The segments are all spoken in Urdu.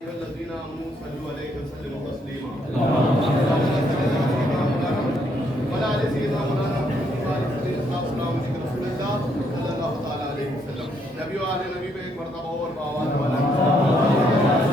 الذين آمنوا صلوا عليه وسلموا تسليما وعلى آل سيدنا مولانا محمد رسول اللہ صلی اللہ تعالی علیہ وسلم. نبی و آل نبی پہ ایک مرتبہ اور باوال والا وعلى آل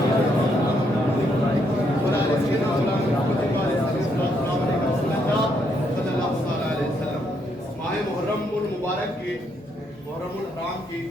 سيدنا مولانا محمد رسول اللہ صلی اللہ تعالی علیہ وسلم. ماہ محرم المبارک کی محرم الحرام کی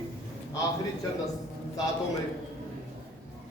آخری چند ساعتوں میں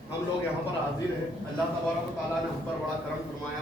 ہم لوگ یہاں پر حاضر ہیں. اللہ تبارک و تعالیٰ نے ہم پر بڑا کرم فرمایا.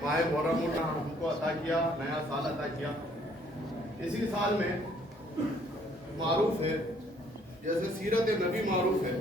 ماہ محرم نے ہم کو عطا کیا، نیا سال عطا کیا. اسی سال میں معروف ہے، جیسے سیرت نبی معروف ہے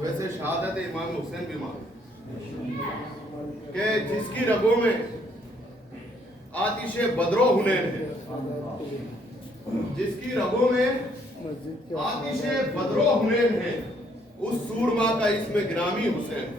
ویسے شہادت امام حسین بھی معروف، کہ جس کی رگوں میں آتش بدرو حنین ہے، جس کی رگوں میں آتش بدرو حنین ہے، اس سورما کا اسم گرامی حسین ہے.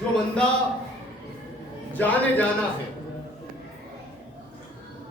جو بندہ جانے جانا ہے،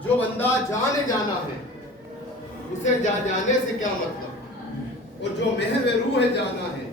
جو بندہ جانے جانا ہے، اسے جانے سے کیا مطلب؟ اور جو محو روح جانا ہے،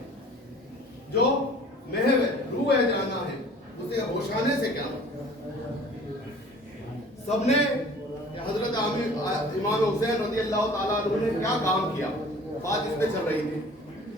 جو محو روح جانا ہے، اسے ہوشانے سے کیا مطلب؟ سب نے حضرت امام حسین رضی اللہ تعالیٰ عنہ نے کیا کام کیا، بات اس پہ چل رہی تھی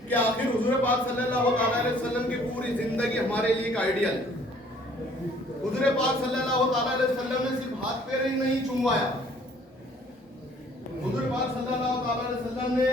کہ آخر حضور پاک صلی اللہ علیہ وسلم کی پوری زندگی ہمارے لیے ایک آئیڈیل. حضور پاک صلی اللہ علیہ وسلم نے صرف ہاتھ پیر ہی نہیں چوموایا، حضور پاک صلی اللہ علیہ وسلم نے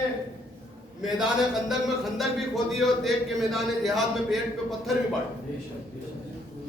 میدان خندق میں خندق بھی کھودی اور دیکھ کے میدان جہاد میں پیٹ پہ پتھر بھی پڑے.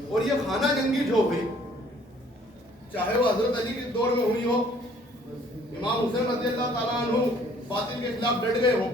اور یہ خانہ جنگی جو ہوئی، چاہے وہ حضرت علی کے دور میں ہوئی ہو، امام حسین رضی اللہ تعالیٰ عنہ باطل کے خلاف ڈٹ گئے ہوں،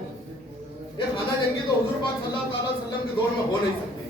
یہ خانہ جنگی تو حضور پاک صلی اللہ علیہ وسلم کے دور میں ہو نہیں سکتی.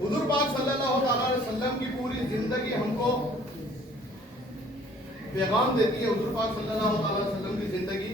حضور پاک صلی اللہ علیہ وسلم کی پوری زندگی ہم کو پیغام دیتی ہے. حضور پاک صلی اللہ علیہ وسلم کی زندگی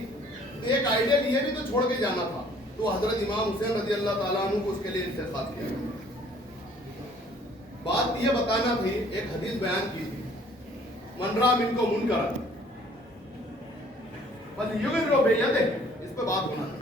ایک آئیڈیل یہ بھی تو چھوڑ کے جانا تھا، تو حضرت امام حسین رضی اللہ تعالیٰ عنہ کو اس کے لیے انتخاب کیا. بات یہ بتانا تھی، ایک حدیث بیان کی تھی، من رأى منکم منکرا فلیغیرہ بیدہ، اس پہ بات ہونا تھا.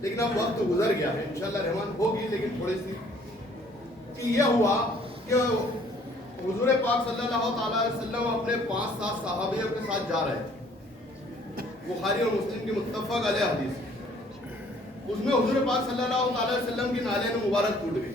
لیکن اب وقت گزر گیا ہے، انشاءاللہ رحمان ہوگی، لیکن تھوڑی سی کہ یہ ہوا کہ حضور پاک صلی اللہ تعالیٰ علیہ وسلم اپنے 5-7 صحابیوں کے ساتھ جا رہے ہیں. بخاری اور مسلم کی متفق علیہ حدیث، اس میں حضور پاک صلی اللہ تعالیٰ علیہ وسلم کی نالین مبارک ٹوٹ گئی.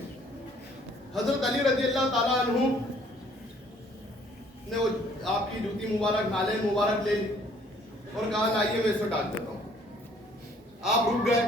حضرت علی رضی اللہ تعالیٰ عنہ نے وہ آپ کی جوتی مبارک، نالین مبارک لے لی اور کہا لائیے میں اس کو ڈال دیتا ہوں. آپ رک گئے.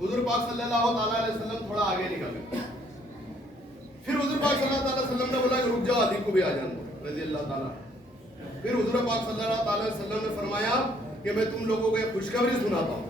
حضور پاک صلی اللہ تعالیٰ علیہ وسلم تھوڑا آگے نکل گئے. پھر حضور پاک صلی اللہ علیہ وسلم نے بولا کہ رک جاؤ، علی کو بھی آ جانا رضی اللہ تعالیٰ. پھر حضور پاک صلی اللہ تعالیٰ علیہ وسلم نے فرمایا کہ میں تم لوگوں کو ایک خوشخبری سناتا ہوں.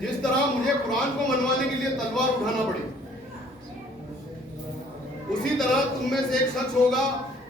جس طرح مجھے قرآن کو منوانے کے لیے تلوار اٹھانا پڑی، اسی طرح تم میں سے ایک شخص ہوگا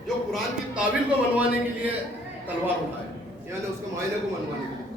جو قرآن کی تعویل کو منوانے کے لیے تلوار اٹھائے، یعنی اس کے معائنے کو منوانے کے لیے.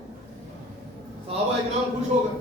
صحابہ اکرام خوش ہو گئے.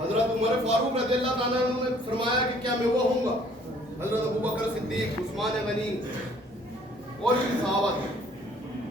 حضرت عمر فاروق رضی اللہ تعالیٰ عنہ نے فرمایا کہ کیا میں وہ ہوں گا؟ حضرت ابو بکر صدیق، عثمان غنی اور بھی صحابہ تھے.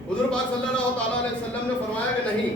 حضور پاک صلی اللہ تعالیٰ علیہ وسلم نے فرمایا کہ نہیں،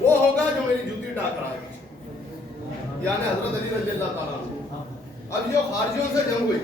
وہ ہوگا جو میری جوتی ڈاک رہا ہے، یعنی حضرت علی رضی اللہ تعالیٰ عنہ. اب یہ خارجیوں سے جنگ ہوئی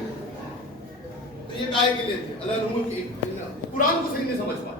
تو یہ کائے کے لیے تھے، اللہ نور کی قرآن کو صحیح نہیں سمجھ پا.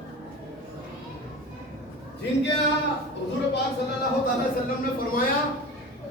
جن کے یہاں حضور پاک صلی اللہ تعالی وسلم نے فرمایا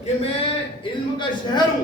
کہ میں علم کا شہر ہوں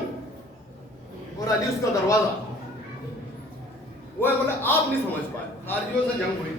اور علی اس کا دروازہ، وہ بولے آپ نہیں سمجھ پائے. خارجیوں سے جنگ ہوئی.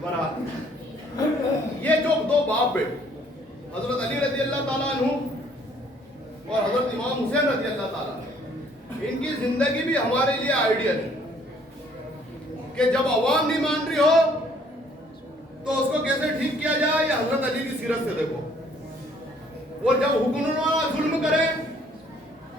برحال یہ جو دو باپ بیٹے حضرت علی رضی اللہ تعالیٰ عنہ اور حضرت امام حسین رضی اللہ تعالیٰ عنہ، ان کی زندگی بھی ہمارے لیے آئیڈیل ہے کہ جب عوام نہیں مان رہی ہو تو اس کو کیسے ٹھیک کیا جائے، یہ حضرت علی کی سیرت سے دیکھو. اور جب حکمراں ظلم کریں،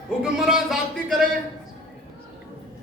حکمراں زیادتی کریں،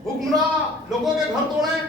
حکمراں لوگوں کے گھر توڑیں،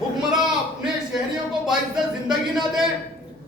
حکمراں اپنے شہریوں کو باعزت زندگی نہ دیں،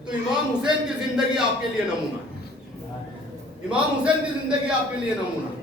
تو امام حسین کی زندگی آپ کے لیے نمونہ ہے. امام حسین کی زندگی آپ کے لیے نمونہ ہے.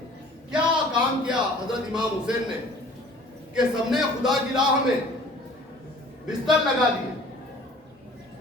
کیا کام کیا حضرت امام حسین نے کہ سب نے خدا کی راہ میں بستر لگا دیے،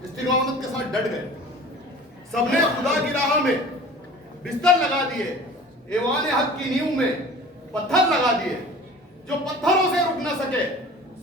استقامت کے ساتھ ڈٹ گئے. سب نے خدا کی راہ میں بستر لگا دیے، ایوان حق کی نیو میں پتھر لگا دیے، جو پتھروں سے رک نہ سکے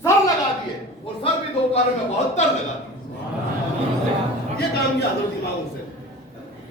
سر لگا دیے، اور سر بھی 2 پاروں میں 72 لگا دیے۔ یہ کام کیا حضرت امام حسین۔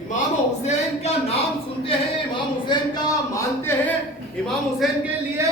امام حسین کا نام سنتے ہیں، امام حسین کا مانتے ہیں، امام حسین کے لیے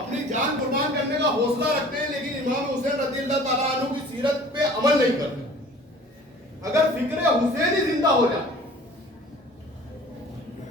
اپنی جان قربان کرنے کا حوصلہ رکھتے ہیں، لیکن امام حسین رضی اللہ تعالیٰ عنہ کی سیرت پہ عمل نہیں کرتے۔ اگر فکر حسین ہی زندہ ہو جائے،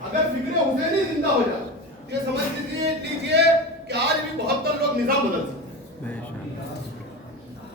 اگر فکر حسین ہی زندہ ہو جائے تو یہ سمجھ لیجیے کہ آج بھی 72 لوگ نظام بدل سکتے ہیں۔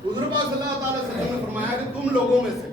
حضور پاک صلی اللہ علیہ وسلم نے فرمایا کہ تم لوگوں میں سے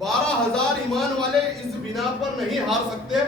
12,000 ایمان والے اس بنا پر نہیں ہار سکتے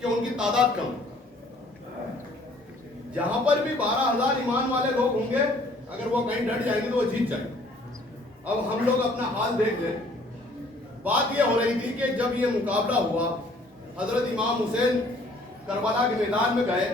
کہ ان کی تعداد کم۔ جہاں پر بھی 12,000 ایمان والے لوگ ہوں گے، اگر وہ کہیں ڈٹ جائیں گے تو وہ جیت جائیں گے۔ اب ہم لوگ اپنا حال دیکھ لیں۔ بات یہ ہو رہی تھی کہ جب یہ مقابلہ ہوا، حضرت امام حسین کربلا کے میدان میں گئے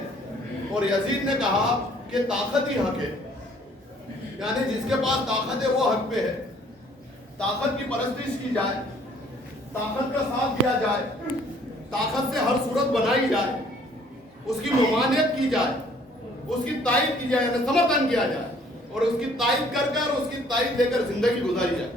اور یزید نے کہا کہ طاقت ہی حق ہے، یعنی جس کے پاس طاقت ہے وہ حق پہ ہے، طاقت کی پرستش کی جائے، طاقت کا ساتھ دیا جائے، طاقت سے ہر صورت بنائی جائے، اس کی ممانعت کی جائے، اس کی تائید کی جائے، یعنی سمرتھن کیا جائے، اور اس کی تائید کر کر اس کی تائید دے کر زندگی گزاری جائے۔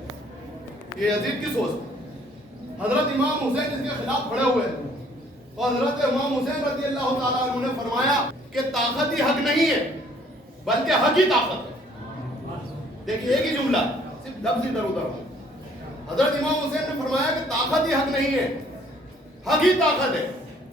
یہ یزید کی سوچ ہے۔ حضرت امام حسین اس کے خلاف کھڑے ہوئے اور حضرت امام حسین رضی اللہ تعالیٰ عنہ نے فرمایا کہ طاقت ہی حق نہیں ہے بلکہ حق ہی طاقت ہے۔ دیکھیے ایک ہی جملہ، صرف لفظ ادھر ادھر ہو۔ حضرت امام حسین نے فرمایا کہ طاقت ہی حق نہیں ہے، حق ہی طاقت ہے،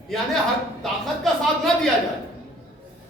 یعنی طاقت کا ساتھ نہ دیا جائے،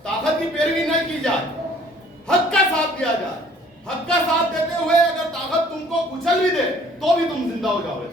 طاقت کی پیروی نہ کی جائے، حق کا ساتھ دیا جائے۔ حق کا ساتھ دیتے ہوئے اگر طاقت تم کو کچل بھی دے تو بھی تم زندہ ہو جاؤ گے۔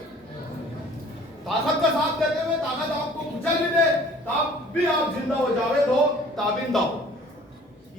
طاقت کا ساتھ دیتے ہوئے طاقت آپ کو کچل بھی دے تب بھی آپ زندہ ہو جاوید ہو، تابندہ ہو۔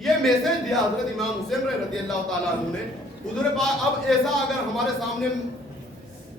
یہ میسج دیا حضرت امام حسین رضی اللہ تعالیٰ عنہ نے۔ حضور پاک اب ایسا اگر ہمارے سامنے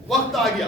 وقت آ گیا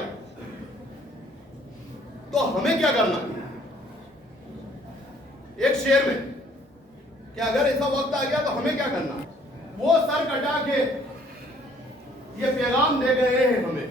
تو ہمیں کیا کرنا؟ ایک شعر میں کہ اگر ایسا وقت آ گیا تو ہمیں کیا کرنا؟ وہ سر کٹا کے یہ پیغام دے گئے ہیں ہمیں،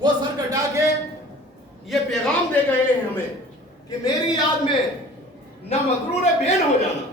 وہ سر کٹا کے یہ پیغام دے گئے ہیں ہمیں کہ میری یاد میں نہ مسرور بین ہو جانا،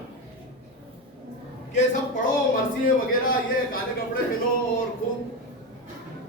کہ سب پڑھو مرثیے وغیرہ، یہ کالے کپڑے پہنو اور خوب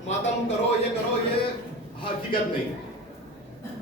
ماتم کرو، یہ کرو، یہ حقیقت نہیں،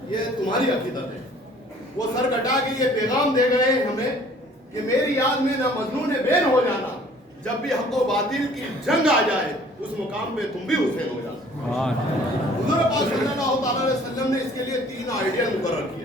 یہ تمہاری حقیقت ہے۔ وہ سر کٹا کے یہ پیغام دے گئے ہیں ہمیں کہ میری یاد میں نہ مظنون بین ہو جانا، جب بھی حق و باطل کی جنگ آ جائے اس مقام پہ تم بھی حسین ہو جانا۔ حضور پاک صلی اللہ تعالیٰ علیہ وسلم نے اس کے لیے 3 آئیڈیا مقرر کیے۔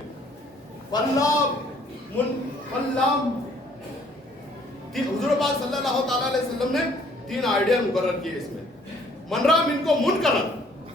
حضور پاک صلی اللہ تعالیٰ علیہ وسلم نے 3 آئیڈیا مقرر کیے اس میں۔ من رأى منكم منكرا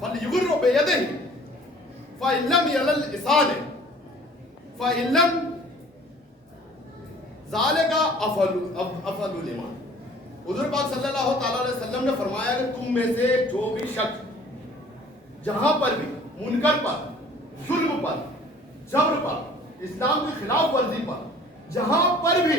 فليغيره بيده فإن لم يلل لسانه فإن لم ذلك افضل الایمان۔ حضور پاک صلی اللہ تعالیٰ علیہ وسلم نے فرمایا کہ تم میں سے جو بھی شخص جہاں پر بھی منکر پر، ظلم پر، جبر پر، اسلام کی خلاف ورزی پر، جہاں پر بھی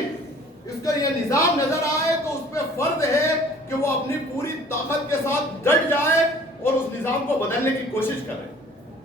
اس کا یہ نظام نظر آئے تو اس پہ فرض ہے کہ وہ اپنی پوری طاقت کے ساتھ ڈٹ جائے اور اس نظام کو بدلنے کی کوشش کرے۔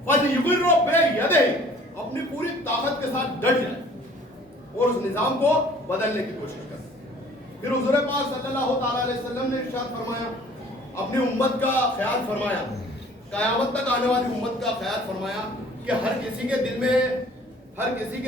فَلْيُغِرُّ بِيَدِهِ، اپنی پوری طاقت کے ساتھ ڈٹ جائے اور اس نظام کو بدلنے کی کوشش کرے۔ پھر حضور پاک صلی اللہ تعالیٰ علیہ وسلم نے ارشاد فرمایا، اپنی امت کا خیال فرمایا، قیامت تک آنے والی امت کا خیال فرمایا کہ ہر کسی کے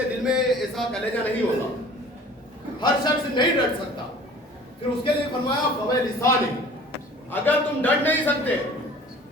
دل میں ایسا کلیجہ نہیں ہوتا، ہر شخص نہیں ڈٹ سکتا۔ پھر اس کے لیے فرمایا فَبِلِسَانِهِ، اگر تم ڈٹ نہیں سکتے،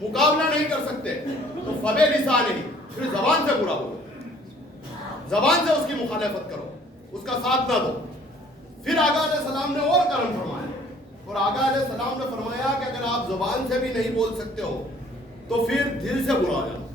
مقابلہ نہیں کر سکتے تو فَبِلِسَانِهِ، پھر زبان سے برا ہو، زبان سے اس کی مخالفت کرو، اس کا ساتھ نہ دو۔ پھر آقا علیہ السلام نے اور کرم فرمایا، اور آقا علیہ السلام نے فرمایا کہ اگر آپ زبان سے بھی نہیں بول سکتے ہو تو پھر دل سے برا جانو،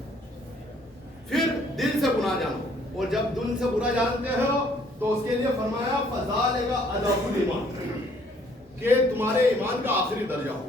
پھر دل سے برا جانو، اور جب دل سے برا جانتے ہو تو اس کے لیے فرمایا فَذَلِكَ أَضْعَفُ الْإِيمَانِ، کہ تمہارے ایمان کا آخری درجہ ہو۔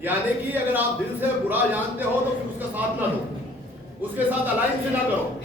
یعنی کہ اگر آپ دل سے برا جانتے ہو تو پھر اس کا ساتھ نہ دو، اس کے ساتھ الائنس نہ کرو،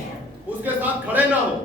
اس کے ساتھ کھڑے نہ ہو،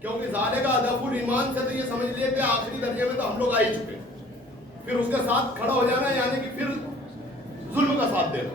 کیونکہ ذالک اضعف الایمان سے تو یہ سمجھ لیے کہ آخری درجے میں تو ہم لوگ آ ہی چکے، پھر اس کے ساتھ کھڑا ہو جانا یعنی کہ پھر ظلم کا ساتھ دینا۔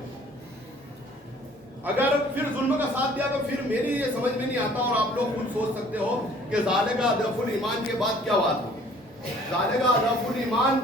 اگر پھر ظلم کا ساتھ دیا تو پھر میری یہ سمجھ میں نہیں آتا، اور آپ لوگ خود سوچ سکتے ہو کہ ذالکا اضعف الایمان کے بعد کیا بات ہوگی. ذالکا اضعف الایمان،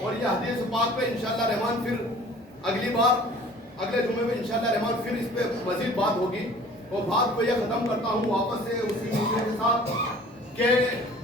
اور یہ حدیث پاک پہ انشاءاللہ رحمان پھر اگلی بار اگلے جمعے میں انشاءاللہ رحمان پھر اس پہ مزید بات ہوگی. اور بات کو یہ ختم کرتا ہوں واپس سے اسی موضوع کے ساتھ کہ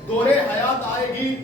دور حیات آئے گی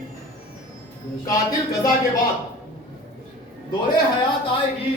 قاتل قضا کے بعد. دور حیات آئے گی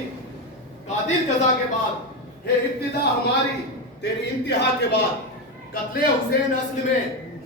قاتل قضا کے بعد. ہے ابتدا ہماری تیری انتہا کے بعد. قتل حسین اصل میں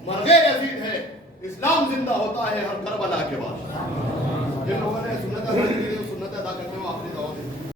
مرغ یزید ہے، اسلام زندہ ہوتا ہے ہر کربلا کے بعد. جن لوگوں نے سنت